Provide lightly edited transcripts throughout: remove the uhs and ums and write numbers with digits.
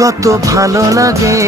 কত ভালো লাগে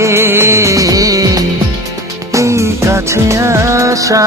এই কাছে আসা,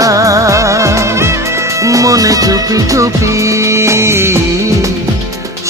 মনে চুপি চুপি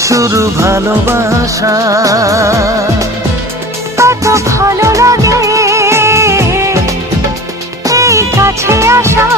শুরু ভালোবাসা। কত ভালো লাগে এই কাছে আসা,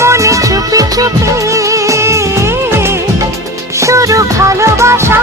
মনে চুপি চুপি শুরু ভালোবাসা।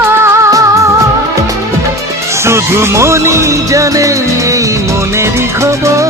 শুধু মনই জানে এই মনেরই খবর,